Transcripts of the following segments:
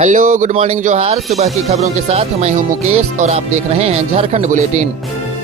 Hello, good morning, जोहार। सुबह की खबरों के साथ मैं हूं मुकेश और आप देख रहे हैं झारखंड बुलेटिन।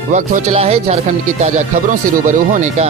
वक्त हो चला है झारखंड की ताजा खबरों से रूबरू होने का।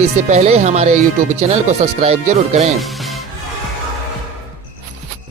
इससे पहले हमारे यूट्यूब चैनल को सब्सक्राइब जरूर करें।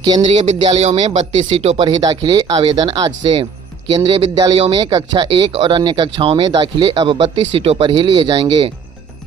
केंद्रीय विद्यालयों में 32 सीटों पर ही दाखिले आवेदन आज से। केंद्रीय विद्यालयों में कक्षा 1 और अन्य कक्षाओं में दाखिले अब 32 सीटों पर ही लिए जाएंगे।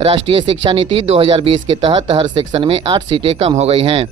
राष्ट्रीय शिक्षा नीति 2020 के तहत हर सेक्शन में 8 सीटें कम हो गई हैं।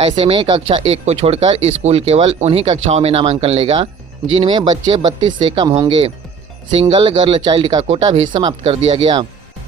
ऐसे में कक्षा 1 को छोड़कर स्कूल केवल उन्हीं कक्षाओं में नामांकन लेगा जिनमें बच्चे 32 से कम होंगे। सिंगल गर्ल चाइल्ड का कोटा भी समाप्त कर दिया गया।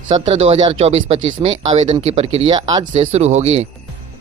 सत्र 2024-25 में आवेदन की प्रक्रिया आज से शुरू होगी।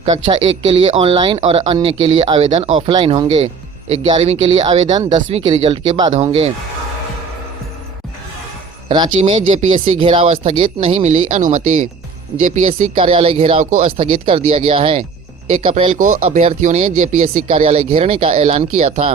कक्षा 1 के लिए ऑनलाइन और अन्य के लिए आवेदन ऑफलाइन होंगे। 11वीं के लिए आवेदन 10वीं के रिजल्ट के बाद होंगे। रांची में जेपीएससी घेराव स्थगित, नहीं मिली अनुमति। जेपीएससी कार्यालय घेराव को स्थगित कर दिया गया है। 1 अप्रैल को अभ्यर्थियों ने जेपीएससी कार्यालय घेरने का ऐलान किया था।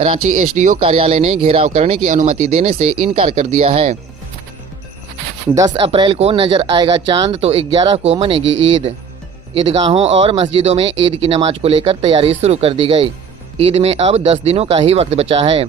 रांची एसडीओ कार्यालय ने घेराव करने की अनुमति देने से इनकार कर दिया है। 10 अप्रैल को नजर आएगा चांद तो 11 को मनेगी ईद। ईदगाहों और मस्जिदों में ईद की नमाज को लेकर तैयारी शुरू कर दी गई। ईद में अब 10 दिनों का ही वक्त बचा है।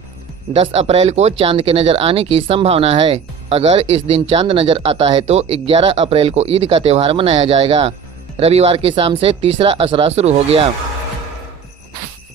10 अप्रैल को चांद के नजर आने की संभावना है। अगर इस दिन चांद नजर आता है तो 11 अप्रैल को ईद का त्यौहार मनाया जाएगा। रविवार की शाम से तीसरा असरा शुरू हो गया।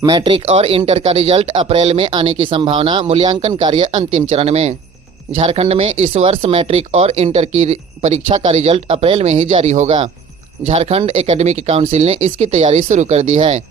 मैट्रिक और इंटर का रिजल्ट अप्रैल में आने की संभावना, मूल्यांकन कार्य अंतिम चरण में। झारखंड में इस वर्ष मैट्रिक और इंटर की परीक्षा का रिजल्ट अप्रैल में ही जारी होगा। झारखंड एकेडमिक काउंसिल ने इसकी तैयारी शुरू कर दी है।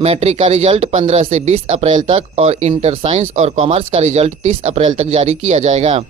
मैट्रिक का रिजल्ट 15 से 20 अप्रैल तक और इंटर साइंस और कॉमर्स का रिजल्ट 30 अप्रैल तक जारी किया जाएगा।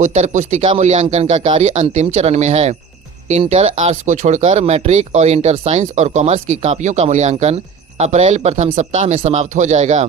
उत्तर पुस्तिका मूल्यांकन का कार्य अंतिम चरण में है। इंटर आर्ट्स को छोड़कर मैट्रिक और इंटर साइंस और कॉमर्स की कॉपियों का मूल्यांकन अप्रैल प्रथम सप्ताह में समाप्त हो जाएगा।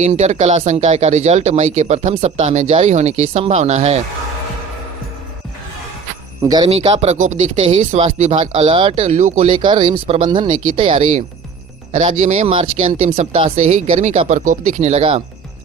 इंटर कला संकाय का रिजल्ट मई के प्रथम सप्ताह में जारी होने की संभावना है। गर्मी का प्रकोप दिखते ही स्वास्थ्य विभाग अलर्ट, लू को लेकर रिम्स प्रबंधन ने की तैयारी। राज्य में मार्च के अंतिम सप्ताह से ही गर्मी का प्रकोप दिखने लगा।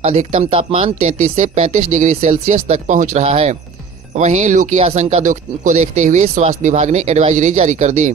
अधिकतम तापमान 33 से 35 डिग्री सेल्सियस तक पहुंच रहा है। वहीं लू की आशंका को देखते हुए स्वास्थ्य विभाग ने एडवाइजरी जारी कर दी।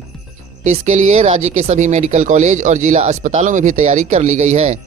इसके लिए राज्य के सभी मेडिकल कॉलेज और जिला अस्पतालों में भी तैयारी कर ली गई है।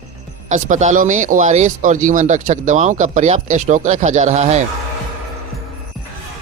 अस्पतालों में ओआरएस और जीवन रक्षक दवाओं का पर्याप्त स्टॉक रखा जा रहा है।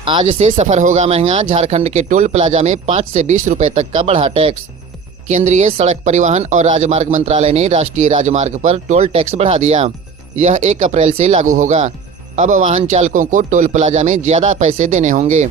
आज से सफर होगा महंगा। झारखंड के टोल प्लाजा में 5 से 20 रुपए तक का बढ़ा टैक्स। केंद्रीय सड़क परिवहन और राजमार्ग मंत्रालय ने राष्ट्रीय राजमार्ग पर टोल टैक्स बढ़ा दिया। यह 1 अप्रैल से लागू होगा। अब वाहन चालकों को टोल प्लाजा में ज्यादा पैसे देने होंगे।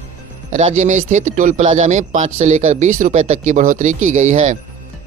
राज्य में स्थित टोल प्लाजा में 5 से लेकर 20 रुपए तक की बढ़ोतरी की गई है।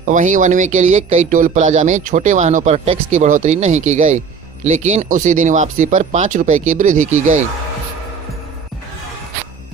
वहीं वन वे के लिए कई टोल प्लाजा में छोटे वाहनों पर टैक्स की बढ़ोतरी नहीं की गई, लेकिन उसी दिन वापसी पर 5 रुपए की वृद्धि की गई।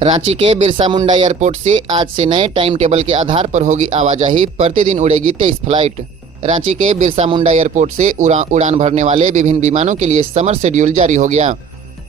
रांची के बिरसा मुंडा एयरपोर्ट से आज से नए टाइम टेबल के आधार पर होगी आवाजाही। प्रतिदिन उड़ेगी 23 फ्लाइट। रांची के बिरसा मुंडा एयरपोर्ट से उड़ान भरने वाले विभिन्न विमानों के लिए समर शेड्यूल जारी हो गया।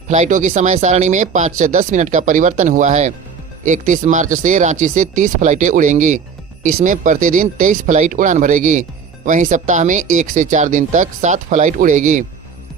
फ्लाइटों की समय सारणी में 5 से 10 मिनट का परिवर्तन हुआ है। 31 मार्च से रांची से 30 फ्लाइटें उड़ेंगी। इसमें प्रतिदिन 23 फ्लाइट उड़ान भरेगी। वहीं सप्ताह में 1 से 4 दिन तक 7 फ्लाइट उड़ेगी।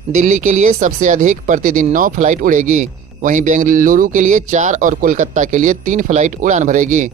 दिल्ली के लिए सबसे अधिक प्रतिदिन 9 फ्लाइट उड़ेगी। वहीं बेंगलुरु के लिए 4 और कोलकाता के लिए 3 फ्लाइट उड़ान भरेगी।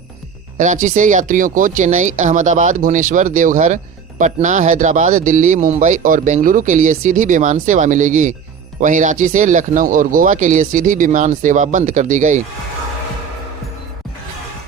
रांची से यात्रियों को चेन्नई, अहमदाबाद, भुवनेश्वर, देवघर, पटना, हैदराबाद, दिल्ली, मुंबई और बेंगलुरु के लिए सीधी विमान सेवा मिलेगी। वहीं रांची से लखनऊ और गोवा के लिए सीधी विमान सेवा बंद कर दी गई।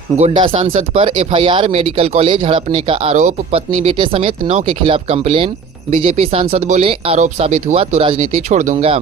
गोड्डा सांसद पर एफआईआर, मेडिकल कॉलेज हड़पने का आरोप, पत्नी बेटे समेत 9 के खिलाफ कंप्लेन। बीजेपी सांसद बोले, आरोप साबित हुआ तो राजनीति छोड़ दूंगा।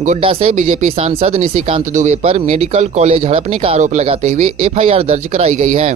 गोड्डा से बीजेपी सांसद निशिकांत दुबे पर मेडिकल कॉलेज हड़पने का आरोप लगाते हुए एफआईआर दर्ज कराई गई है।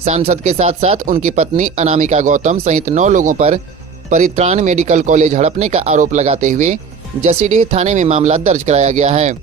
सांसद के साथ साथ उनकी पत्नी अनामिका गौतम सहित 9 लोगों पर परित्राण मेडिकल कॉलेज हड़पने का आरोप लगाते हुए जसीडीह थाने में मामला दर्ज कराया गया है।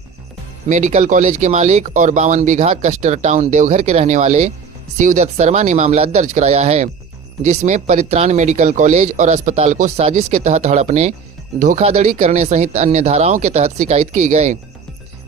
मेडिकल कॉलेज के मालिक और 52 बीघा कस्टर टाउन देवघर के रहने वाले शिवदत्त शर्मा ने मामला दर्ज कराया है, जिसमें परित्राण मेडिकल कॉलेज और अस्पताल को साजिश के तहत हड़पने, धोखाधड़ी करने सहित अन्य धाराओं के तहत शिकायत की गई।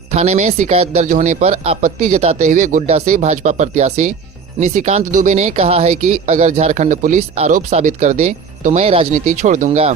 थाने में शिकायत दर्ज होने पर आपत्ति जताते हुए गोड्डा से भाजपा प्रत्याशी निशिकांत दुबे ने कहा है कि अगर झारखंड पुलिस आरोप साबित कर दे तो मैं राजनीति छोड़ दूंगा।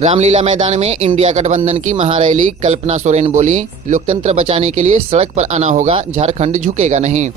रामलीला मैदान में इंडिया गठबंधन की महारैली, कल्पना सोरेन बोली, लोकतंत्र बचाने के लिए सड़क पर आना होगा, झारखंड झुकेगा नहीं।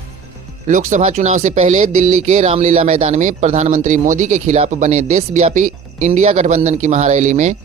लोकसभा चुनाव से पहले दिल्ली के रामलीला मैदान में प्रधानमंत्री मोदी के खिलाफ बने देशव्यापी इंडिया गठबंधन की महारैली में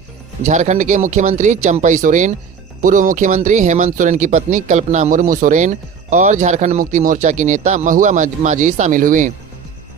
झारखंड के मुख्यमंत्री चंपई सोरेन, पूर्व मुख्यमंत्री हेमंत सोरेन की पत्नी कल्पना मुर्मू सोरेन और झारखंड मुक्ति मोर्चा की नेता महुआ माझी शामिल हुए।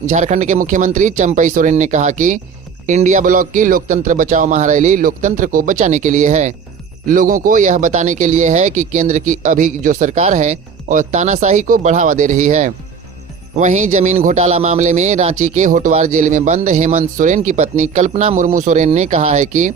झारखंड के मुख्यमंत्री चंपई सोरेन ने कहा कि इंडिया ब्लॉक की लोकतंत्र बचाओ महारैली लोकतंत्र को बचाने के लिए है, लोगों को यह बताने के लिए है कि केंद्र की अभी जो सरकार है और तानाशाही को बढ़ावा दे रही है। वहीं जमीन घोटाला मामले में रांची के होटवार जेल में बंद हेमंत सोरेन की पत्नी कल्पना मुर्मू सोरेन ने कहा है कि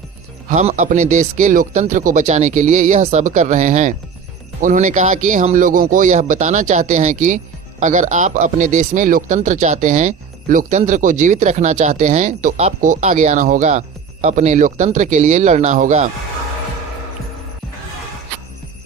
हम अपने देश के लोकतंत्र को बचाने के लिए यह सब कर रहे हैं। उन्होंने कहा कि हम लोगों को यह बताना चाहते हैं कि अगर आप अपने देश में लोकतंत्र चाहते हैं, लोकतंत्र को जीवित रखना चाहते हैं, तो आपको आगे आना होगा, अपने लोकतंत्र के लिए लड़ना होगा।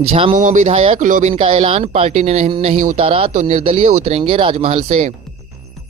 झामुमो विधायक लोबिन का ऐलान, पार्टी ने नहीं उतारा तो निर्दलीय उतरेंगे राजमहल से।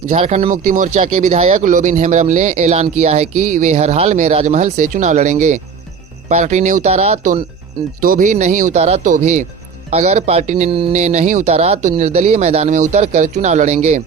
झारखंड मुक्ति मोर्चा के विधायक लोबिन हेम्ब्रम ने ऐलान किया है कि वे हर हाल में राजमहल से चुनाव लड़ेंगे। पार्टी ने उतारा तो भी, नहीं उतारा तो भी। अगर पार्टी ने नहीं उतारा तो निर्दलीय मैदान में उतरकर चुनाव लड़ेंगे।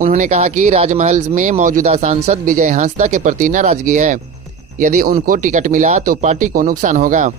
उन्होंने कहा कि राजमहल में मौजूदा सांसद विजय हांसदा के प्रति नाराजगी है। यदि उनको टिकट मिला तो पार्टी को नुकसान होगा।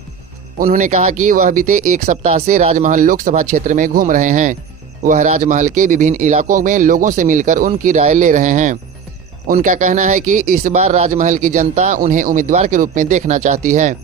उन्होंने कहा कि वह बीते एक सप्ताह से राजमहल लोकसभा क्षेत्र में घूम रहे हैं। वह राजमहल के विभिन्न इलाकों में लोगों से मिलकर उनकी राय ले रहे हैं। उनका कहना है कि इस बार राजमहल की जनता उन्हें उम्मीदवार के रूप में देखना चाहती है,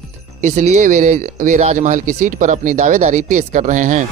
इसलिए वे राजमहल की सीट पर अपनी दावेदारी पेश कर रहे हैं।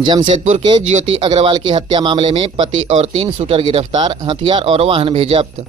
जमशेदपुर के ज्योति अग्रवाल की हत्या मामले में पति और 3 शूटर गिरफ्तार, हथियार और वाहन भी जब्त।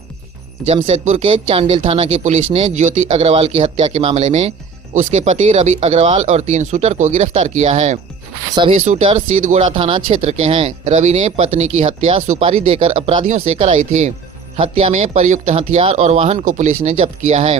जमशेदपुर के चांडिल थाना की पुलिस ने ज्योति अग्रवाल की हत्या के मामले में उसके पति रवि अग्रवाल और 3 शूटर को गिरफ्तार किया है। सभी शूटर सीधगोड़ा थाना क्षेत्र के हैं। रवि ने पत्नी की हत्या सुपारी देकर अपराधियों से कराई थी। हत्या में प्रयुक्त हथियार और वाहन को पुलिस ने जब्त किया है।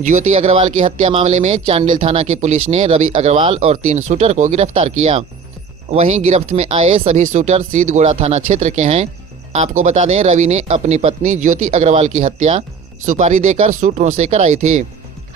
ज्योति अग्रवाल की हत्या मामले में चांडिल थाना की पुलिस ने रवि अग्रवाल और 3 शूटर को गिरफ्तार किया। वहीं गिरफ्त में आए सभी शूटर सीधगोड़ा थाना क्षेत्र के हैं। आपको बता दें, रवि ने अपनी पत्नी ज्योति अग्रवाल की हत्या सुपारी देकर शूटरों से कराई थी।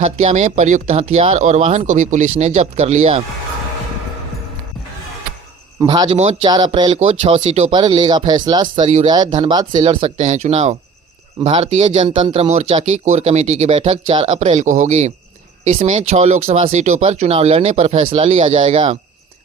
हत्या में प्रयुक्त हथियार और वाहन को भी पुलिस ने जब्त कर लिया। भाजपा 4 अप्रैल को 6 सीटों पर लेगा फैसला, सरयू राय धनबाद से लड़ सकते हैं चुनाव। भारतीय जनतंत्र मोर्चा की कोर कमेटी की बैठक 4 अप्रैल को होगी। इसमें 6 लोकसभा सीटों पर चुनाव लड़ने पर फैसला लिया जाएगा।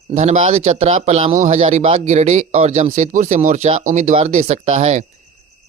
धनबाद, चतरा, पलामू, हजारीबाग, गिरिडीह और जमशेदपुर से मोर्चा उम्मीदवार दे सकता है।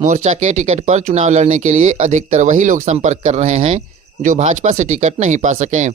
मोर्चा के टिकट पर चुनाव लड़ने के लिए अधिकतर वही लोग संपर्क कर रहे हैं जो भाजपा से टिकट नहीं पा सकें।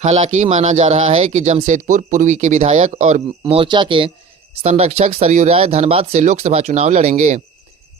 हालांकि माना जा रहा है कि जमशेदपुर पूर्वी के विधायक और मोर्चा के संरक्षक सरयू राय धनबाद से लोकसभा चुनाव लड़ेंगे।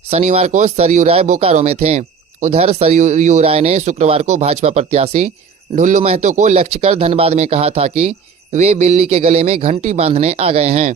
शनिवार को सरयू राय बोकारो में थे। उधर सरयू राय ने शुक्रवार को भाजपा प्रत्याशी ढुल्लू महतो को लक्ष्य कर धनबाद में कहा था कि वे बिल्ली के गले में घंटी बांधने आ गए हैं।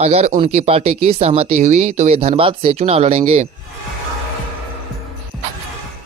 अगर उनकी पार्टी की सहमति हुई तो वे धनबाद से चुनाव लड़ेंगे।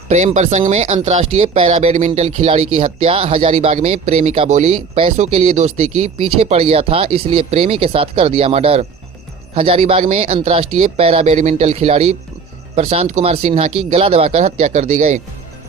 प्रेम प्रसंग में अंतर्राष्ट्रीय पैरा बैडमिंटन खिलाड़ी की हत्या। हजारीबाग में प्रेमिका बोली, पैसों के लिए दोस्ती की, पीछे पड़ गया था इसलिए प्रेमी के साथ कर दिया मर्डर। हजारीबाग में अंतर्राष्ट्रीय पैरा बैडमिंटन खिलाड़ी प्रशांत कुमार सिन्हा की गला दबाकर हत्या कर दी गई।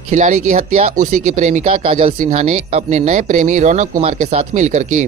खिलाड़ी की हत्या उसी की प्रेमिका काजल सिन्हा ने अपने नए प्रेमी रौनक कुमार के साथ मिलकर की।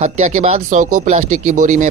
हत्या के बाद शव को प्लास्टिक की बोरी में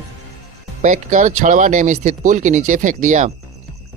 पैक कर छड़वा डैम स्थित पुल के नीचे फेंक दिया।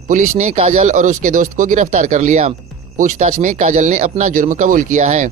पुलिस ने काजल और उसके दोस्त को गिरफ्तार कर लिया। पूछताछ में काजल ने अपना जुर्म कबूल किया है।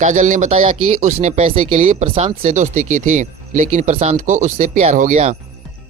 काजल ने बताया कि उसने पैसे के लिए प्रशांत से दोस्ती की थी, लेकिन प्रशांत को उससे प्यार हो गया।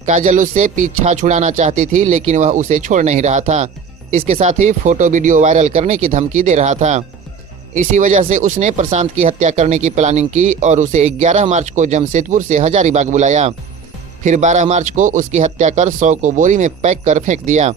काजल उससे पीछा छुड़ाना चाहती थी, लेकिन वह उसे छोड़ नहीं रहा था। इसके साथ ही फोटो वीडियो वायरल करने की धमकी दे रहा था। इसी वजह से उसने प्रशांत की हत्या करने की प्लानिंग की और उसे 11 मार्च को जमशेदपुर से हजारीबाग बुलाया। फिर 12 मार्च को उसकी हत्या कर 100 को बोरी में पैक कर फेंक दिया।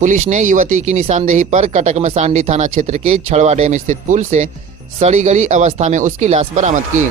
पुलिस ने युवती की निशानदेही पर कटक मसांडी थाना क्षेत्र के छड़वा डैम स्थित पुल से सड़ी गली अवस्था में उसकी लाश बरामद की।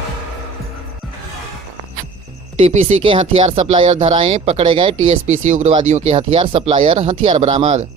टीपीसी के हथियार सप्लायर धराए, पकड़े गए टीएसपीसी उग्रवादियों के हथियार सप्लायर, हथियार बरामद।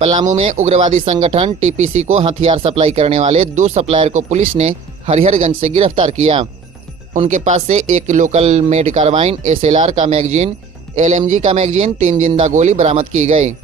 पलामू में उग्रवादी संगठन टीपीसी को हथियार सप्लाई करने वाले 2 सप्लायर को पुलिस ने हरिहरगंज से गिरफ्तार किया। उनके पास से एक लोकल मेड कार्बाइन, एसएलआर का मैगजीन, एलएमजी का मैगजीन, 3 जिंदा गोली बरामद की गई।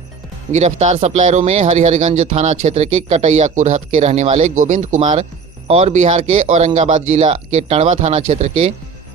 गिरफ्तार सप्लायरों में हरिहरगंज थाना क्षेत्र के कटैया कुरहत के रहने वाले गोविंद कुमार और बिहार के औरंगाबाद जिला के टणवा थाना क्षेत्र के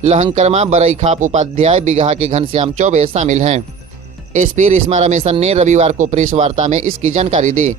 लहंकरमा, बरईखाप उपाध्याय, बिगहा के घनश्याम चौबे शामिल हैं। एसपी रिश्मा रमेशन ने रविवार को प्रेस वार्ता में इसकी जानकारी दी।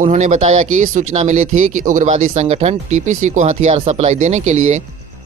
उन्होंने बताया कि सूचना मिली थी कि उग्रवादी संगठन टीपीसी को हथियार सप्लाई देने के लिए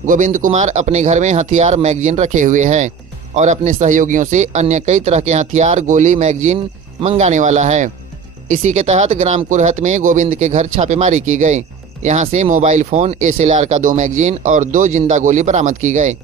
गोविंद कुमार अपने घर में हथियार मैगजीन रखे हुए हैं और अपने सहयोगियों से अन्य कई तरह के हथियार, गोली, मैगजीन मंगाने वाला है। इसी के तहत ग्राम कुरहत में गोविंद के घर छापेमारी की गई। यहां से मोबाइल फोन, एसएलआर का 2 मैगजीन और 2 जिंदा गोली बरामद की गई।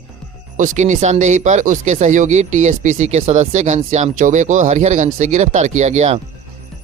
उसकी निशानदेही पर उसके सहयोगी टीएसपीसी के सदस्य घनश्याम चौबे को हरिहरगंज से गिरफ्तार किया गया।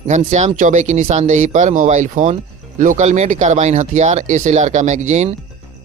घनश्याम चौबे की निशानदेही पर mobile phone, local made carbine हथियार, एसएलआर का मैगजीन,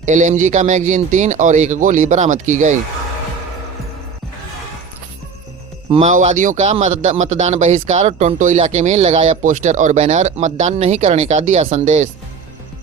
एलएमजी का मैगजीन 3 और 1 गोली बरामद की गई। माओवादियों का मतदान बहिष्कार, टोंटो इलाके में लगाया पोस्टर और बैनर, मतदान नहीं करने का दिया संदेश।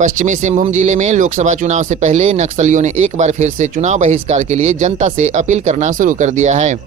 पश्चिमी सिंहभूम जिले में लोकसभा चुनाव से पहले नक्सलियों ने एक बार फिर से चुनाव बहिष्कार के लिए जनता से अपील करना शुरू कर दिया है।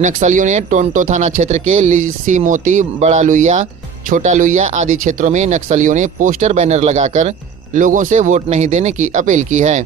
नक्सलियों ने टोंटो थाना क्षेत्र के लिसी मोती, बड़ा लुइया, छोटा लुइया आदि क्षेत्रों में नक्सलियों ने पोस्टर बैनर लगाकर लोगों से वोट नहीं देने की अपील की है।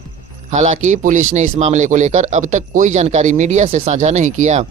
हालांकि पुलिस ने इस मामले को लेकर अब तक कोई जानकारी मीडिया से साझा नहीं किया।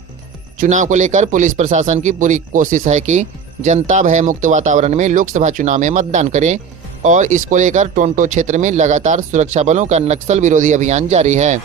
चुनाव को लेकर पुलिस प्रशासन की पूरी कोशिश है कि जनता भयमुक्त वातावरण में लोकसभा चुनाव में मतदान करे और इसको लेकर टोंटो क्षेत्र में लगातार सुरक्षा बलों का नक्सल विरोधी अभियान जारी है।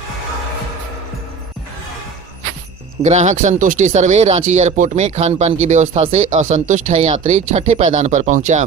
ग्राहक संतुष्टि सर्वे, रांची एयरपोर्ट में खानपान की व्यवस्था से असंतुष्ट है यात्री, छठे पायदान पर पहुंचा।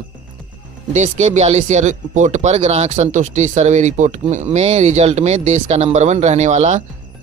देश के 42 एयरपोर्ट पर ग्राहक संतुष्टि सर्वे रिपोर्ट में रिजल्ट में देश का नंबर 1 रहने वाला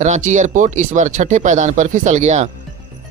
रांची एयरपोर्ट इस बार छठे पायदान पर फिसल गया।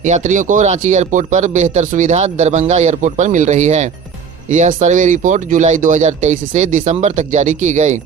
यात्रियों को रांची एयरपोर्ट पर बेहतर सुविधा दरभंगा एयरपोर्ट पर मिल रही है। यह सर्वे रिपोर्ट जुलाई 2023 से दिसंबर तक जारी की गई।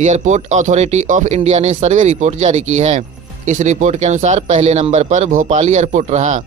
एयरपोर्ट अथॉरिटी ऑफ इंडिया ने सर्वे रिपोर्ट जारी की है। इस रिपोर्ट के अनुसार पहले नंबर पर भोपाल एयरपोर्ट रहा।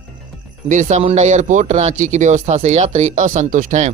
बिरसा मुंडा एयरपोर्ट, रांची की व्यवस्था से यात्री असंतुष्ट हैं।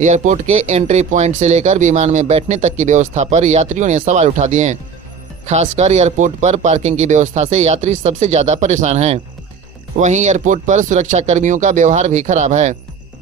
एयरपोर्ट के एंट्री पॉइंट से लेकर विमान में बैठने तक की व्यवस्था पर यात्रियों ने सवाल उठा दिए। खासकर एयरपोर्ट पर पार्किंग की व्यवस्था से यात्री सबसे ज़्यादा परेशान हैं। वहीं एयरपोर्ट पर सुरक्षा कर्मियों का व्यवहार भी खराब है।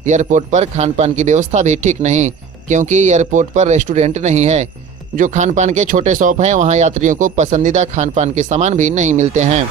एयरपोर्ट पर खानपान की व्यवस्था भी ठीक नहीं, क्योंकि एयरपोर्ट पर रेस्टोरेंट नहीं है। जो खानपान के छोटे शॉप हैं वहां यात्रियों को पसंदीदा खानपान के सामान भी नहीं मिलते हैं।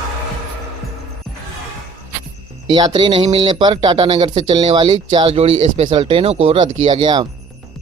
यात्री नहीं मिलने पर टाटानगर से चलने वाली 4 जोड़ी स्पेशल ट्रेनों को रद्द किया गया।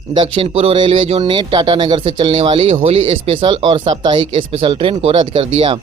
दक्षिण पूर्व रेलवे जोन ने टाटानगर से चलने वाली होली स्पेशल और साप्ताहिक स्पेशल ट्रेन को रद्द कर दिया।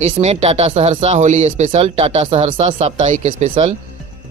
इसमें टाटा सहरसा होली स्पेशल, टाटा सहरसा साप्ताहिक स्पेशल,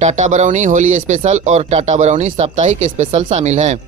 टाटा बरौनी होली स्पेशल और टाटा बरौनी साप्ताहिक स्पेशल शामिल हैं।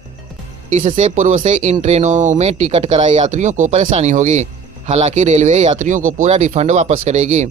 इससे पूर्व से इन ट्रेनों में टिकट कराए यात्रियों को परेशानी होगी। हालांकि रेलवे यात्रियों को पूरा रिफंड वापस करेगी।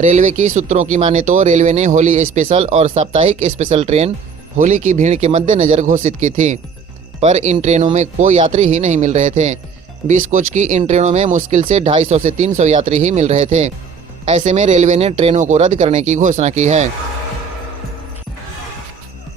रेलवे की सूत्रों की माने तो रेलवे ने होली स्पेशल और साप्ताहिक स्पेशल ट्रेन होली की भीड़ के मद्देनजर घोषित की थी, पर इन ट्रेनों में कोई यात्री ही नहीं मिल रहे थे। 20 कोच की इन ट्रेनों में मुश्किल से 250 से 300 यात्री ही मिल रहे थे। ऐसे में रेलवे ने ट्रेनों को रद्द करने की घोषणा की है।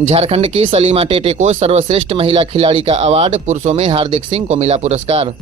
झारखंड की सलीमा टेटे को सर्वश्रेष्ठ महिला खिलाड़ी का अवार्ड, पुरुषों में हार्दिक सिंह को मिला पुरस्कार।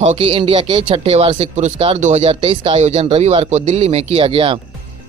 हॉकी इंडिया के 6ठे वार्षिक पुरस्कार 2023 का आयोजन रविवार को दिल्ली में किया गया।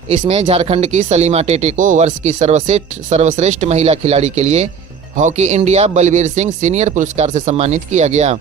इसमें झारखंड की सलीमा टेटे को वर्ष की सर्वश्रेष्ठ महिला खिलाड़ी के लिए hockey India Balbir Singh senior पुरस्कार से सम्मानित किया गया।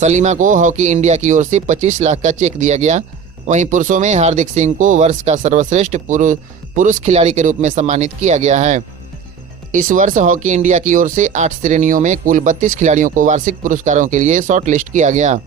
सलीमा को हॉकी इंडिया की ओर से 25 लाख का चेक दिया गया। वहीं पुरुषों में हार्दिक सिंह को वर्ष का सर्वश्रेष्ठ पुरुष खिलाड़ी के रूप में सम्मानित किया गया है। इस वर्ष हॉकी इंडिया की ओर से 8 श्रेणियों में कुल 32 खिलाड़ियों को वार्षिक पुरस्कारों के लिए शॉर्ट लिस्ट किया गया,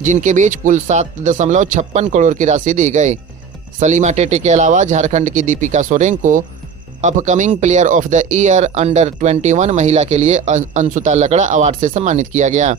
जिनके बीच कुल 7.56 करोड़ की राशि दी गई। सलीमा टेटे के अलावा झारखंड की दीपिका सोरेन को upcoming player of the year under 21 महिला के लिए अंशुता लकड़ा अवार्ड से सम्मानित किया गया।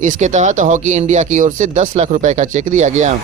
इसके तहत हॉकी इंडिया की ओर से 10 लाख रुपए का चेक दिया गया।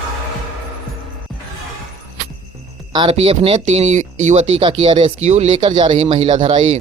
आरपीएफ ने 3 युवती का किया रेस्क्यू, लेकर जा रही महिला धराई।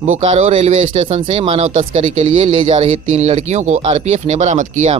बोकारो रेलवे स्टेशन से मानव तस्करी के लिए ले जा रही 3 लड़कियों को आरपीएफ ने बरामद किया।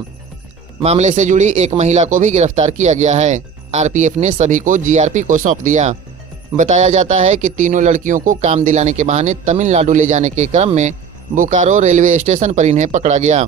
मामले से जुड़ी एक महिला को भी गिरफ्तार किया गया है। आरपीएफ ने सभी को जीआरपी को सौंप दिया। बताया जाता है कि तीनों लड़कियों को काम दिलाने के बहाने तमिलनाडु ले जाने के क्रम में बोकारो रेलवे स्टेशन पर इन्हें पकड़ा गया।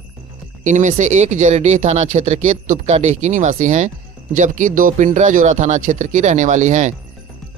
इनमें से एक जरीडीह थाना क्षेत्र के तुपकाडीह की निवासी हैं, जबकि 2 पिंडराजोरा थाना क्षेत्र की रहने वाली हैं।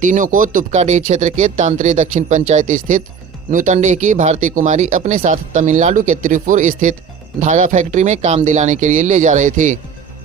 तीनों को तुपकाडीह क्षेत्र के तांत्रे दक्षिण पंचायत स्थित नूतनडीह की भारती कुमारी अपने साथ तमिलनाडु के तिरुपुर स्थित धागा फैक्ट्री में काम दिलाने के लिए ले जा रहे थे।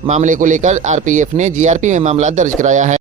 मामले को लेकर आरपीएफ ने जीआरपी में मामला दर्ज कराया है।